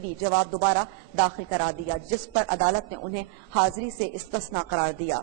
جواب دوبارہ داخل کرا دیا، جس پر عدالت نے انہیں حاضری سے استثناء قرار دیا۔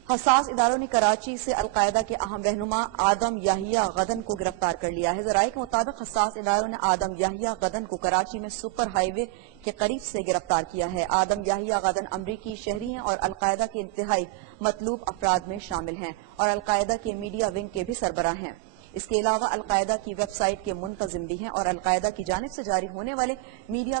حساس اداروں نے کراچی سے القاعدہ کے اہم رہنما آدم یحییٰ غدن کو گرفتار کر لیا ہے۔ ذرائع کے مطابق حساس اداروں نے آدم یحییٰ غدن کو کراچی میں سپر ہائی وے کے قریب سے گرفتار کیا ہے۔ آدم یحییٰ غدن امریکی شہری ہیں اور القاعدہ کے انتہائی مطلوب افراد میں شامل ہیں اور القاعدہ کے میڈیا ونگ کے بھی سربراہ ہیں۔ اس کے علاوہ القاعدہ کی ویب سائٹ کے منتظم بھی ہیں اور القاعدہ کی جانب سے جاری ہونے والے میڈیا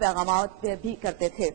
پیغامات بھی کرتے تھے۔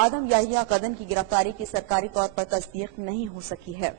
آدم یحییٰ غدن کی گرفتاری کی سرکاری طور پر تصدیق نہیں ہو سکی ہے۔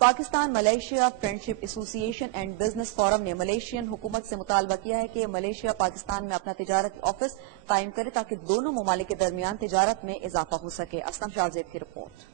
پاکستان ملائیشیا فرینڈشپ ایسوسی ایشن اینڈ بزنس فورم نے ملیشین حکومت سے مطالبہ کیا ہے کہ ملیشیا پاکستان میں اپنا تجارتی آفس قائم کرے تاکہ دونوں ممالک کے درمیان تجارت میں اضافہ ہو سکے۔ اسلم شاہ زید کی رپورٹ۔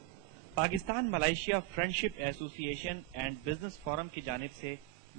پاکستان ملائیشیا فرینڈشپ ایسوسی ایشن اینڈ بزنس فورم کی جانب سے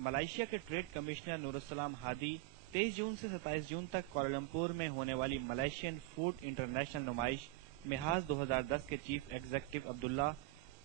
ملائیشیا کے ٹریڈ کمشنر نور السلام ہادی 23 جون سے 27 جون تک کوالالمپور میں ہونے والی ملائیشین فوڈ انٹرنیشنل نمائش محاذ 2010 کے چیف ایگزیکٹو عبداللہ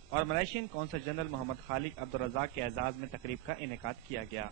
اور ملائیشین کونسل جنرل محمد خالق عبدالرزاق کے اعزاز میں تقریب کا انعقاد کیا گیا۔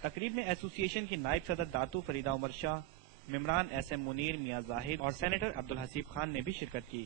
تقریب میں ایسوسی ایشن کی نائب صدر داتو فریدہ عمر شاہ، ممبران ایس ایم منیر، میاں زاہد اور سینیٹر عبدالحسیب خان نے بھی شرکت کی۔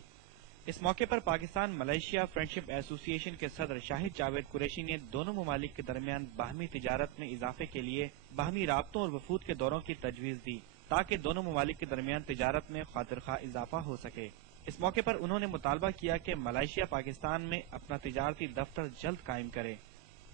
اس موقع پر پاکستان ملائیشیا فرینڈشپ ایسوسی ایشن کے صدر شاہد جاوید قریشی نے دونوں ممالک کے درمیان باہمی تجارت میں اضافے کے لیے باہمی رابطوں اور وفود کے دوروں کی تجویز دی تاکہ دونوں ممالک کے درمیان تجارت میں خاطر خواہ اضافہ ہو سکے۔ اس موقع پر انہوں نے مطالبہ کیا کہ ملائیشیا پاکستان میں اپنا تجارتی دفتر جلد قائم کرے۔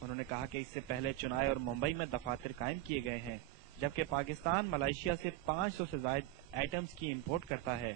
انہوں نے کہا کہ اس سے پہلے چنائے اور ممبئی میں دفاتر قائم کیے گئے ہیں، جبکہ پاکستان ملائیشیا سے 500 سے زائد آئٹمز کی امپورٹ کرتا ہے۔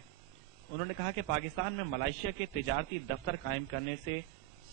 انہوں نے کہا کہ پاکستان میں ملائیشیا کے تجارتی دفتر قائم کرنے سے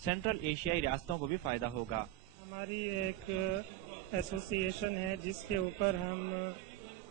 سینٹرل ایشیائی ریاستوں کو بھی فائدہ ہوگا۔ ہماری ایک ایسوسی ایشن ہے جس کے اوپر ہم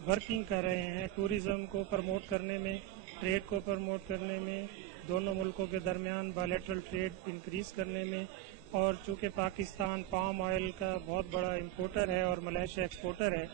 ورکنگ کر رہے ہیں، ٹوریزم کو پروموٹ کرنے میں، ٹریڈ کو پروموٹ کرنے میں، دونوں ملکوں کے درمیان بائلیٹرل ٹریڈ انکریز کرنے میں، اور چونکہ پاکستان پام آئل کا بہت بڑا امپورٹر ہے اور ملائیشیا ایکسپورٹر ہے،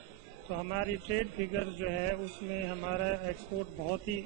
تو ہماری ٹریڈ فگر جو ہے اس میں ہمارا ایکسپورٹ بہت ہی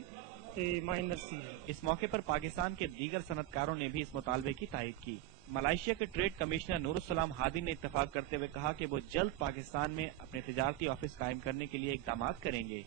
مائنر سی ہے۔ اس موقع پر پاکستان کے دیگر صنعت کاروں نے بھی اس مطالبے کی تائید کی۔ ملائیشیا کے ٹریڈ کمشنر نور السلام ہادی نے اتفاق کرتے ہوئے کہا کہ وہ جلد پاکستان میں اپنے تجارتی آفس قائم کرنے کے لیے اقدامات کریں گے۔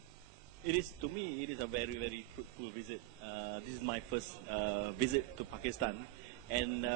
To me, it is a very, very fruitful visit. This is my first visit to Pakistan, and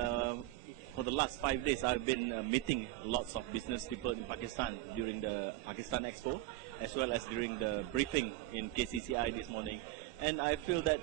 for the last 5 days, I've been meeting lots of business people in Pakistan during the Pakistan Expo, as well as during the briefing in KCCI this morning. And I feel that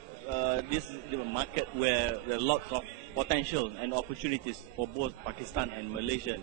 this is a market where there are lots of potential and opportunities for both Pakistan and Malaysia,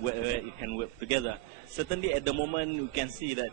where it can work together. Certainly at the moment we can see that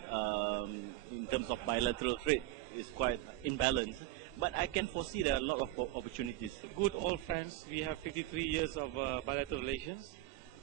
in terms of bilateral trade is quite imbalanced, but I can foresee there are a lot of opportunities. Good old friends, we have 53 years of bilateral relations,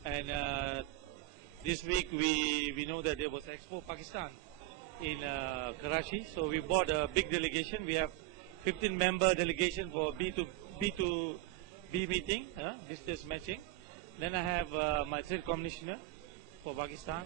and this week we know that there was Expo Pakistan in Karachi, so we brought a big delegation. We have 15-member delegation for B2B meeting, business matching. Then I have my trade commissioner for Pakistan.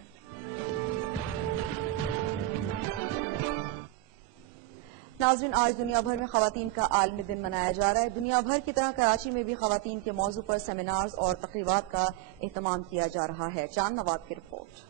ناظرین، آج دنیا بھر میں خواتین کا عالمی دن منایا جا رہا ہے۔ دنیا بھر کی طرح کراچی میں بھی خواتین کے موضوع پر سیمینارز اور تقریبات کا اہتمام کیا جا رہا ہے۔ چاند نواب کی رپورٹ۔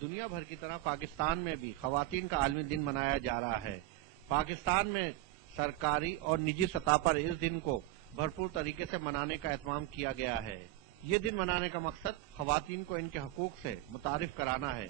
دنیا بھر کی طرح پاکستان میں بھی خواتین کا عالمی دن منایا جا رہا ہے۔ پاکستان میں سرکاری اور نجی سطح پر اس دن کو بھرپور طریقے سے منانے کا اہتمام کیا گیا ہے۔ یہ دن منانے کا مقصد خواتین کو ان کے حقوق سے متعارف کرانا ہے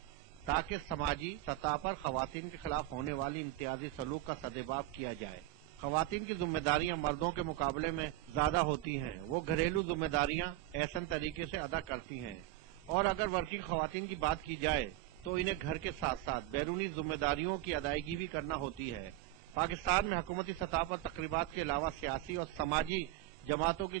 تاکہ سماجی سطح پر خواتین کے خلاف ہونے والی امتیازی سلوک کا سدباب کیا جائے۔ خواتین کی ذمہ داریاں مردوں کے مقابلے میں زیادہ ہوتی ہیں، وہ گھریلو ذمہ داریاں احسن طریقے سے ادا کرتی ہیں، اور اگر ورکنگ خواتین کی بات کی جائے تو انہیں گھر کے ساتھ ساتھ بیرونی ذمہ داریوں کی ادائیگی بھی کرنا ہوتی ہے۔ پاکستان میں حکومتی سطح پر تقریبات کے علاوہ سیاسی اور سماجی جماعتوں کی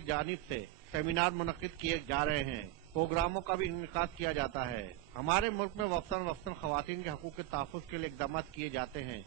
جانب سے سیمینار منعقد کیے جا رہے ہیں، پروگراموں کا بھی انعقاد کیا جاتا ہے۔ ہمارے ملک میں وقتاً خواتین کے حقوق کے تحفظ کے لیے اقدامات کیے جاتے ہیں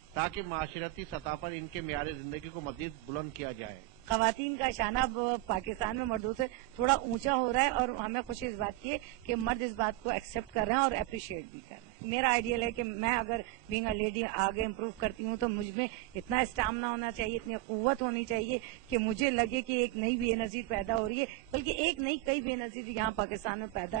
تاکہ معاشرتی سطح پر ان کے معیار زندگی کو مزید بلند کیا جائے۔ خواتین کا شانہ پاکستان میں مردوں سے تھوڑا اونچا ہو رہا ہے اور ہمیں خوشی اس بات کی ہے کہ مرد اس بات کو ایکسپٹ کر رہے ہیں اور اپریشیٹ بھی کر رہے ہیں۔ میرا آئیڈیل ہے کہ میں اگر بینگ اے لیڈی آگے امپروو کرتی ہوں تو مجھ میں اتنا اسٹیمنا ہونا چاہیے، اتنی قوت ہونی چاہیے کہ مجھے لگے کہ ایک نئی بے نظیر پیدا ہو رہی ہے، بلکہ ایک نئی کئی بے نظیر یہاں پاکستان میں پیدا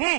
ہیں،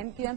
MQM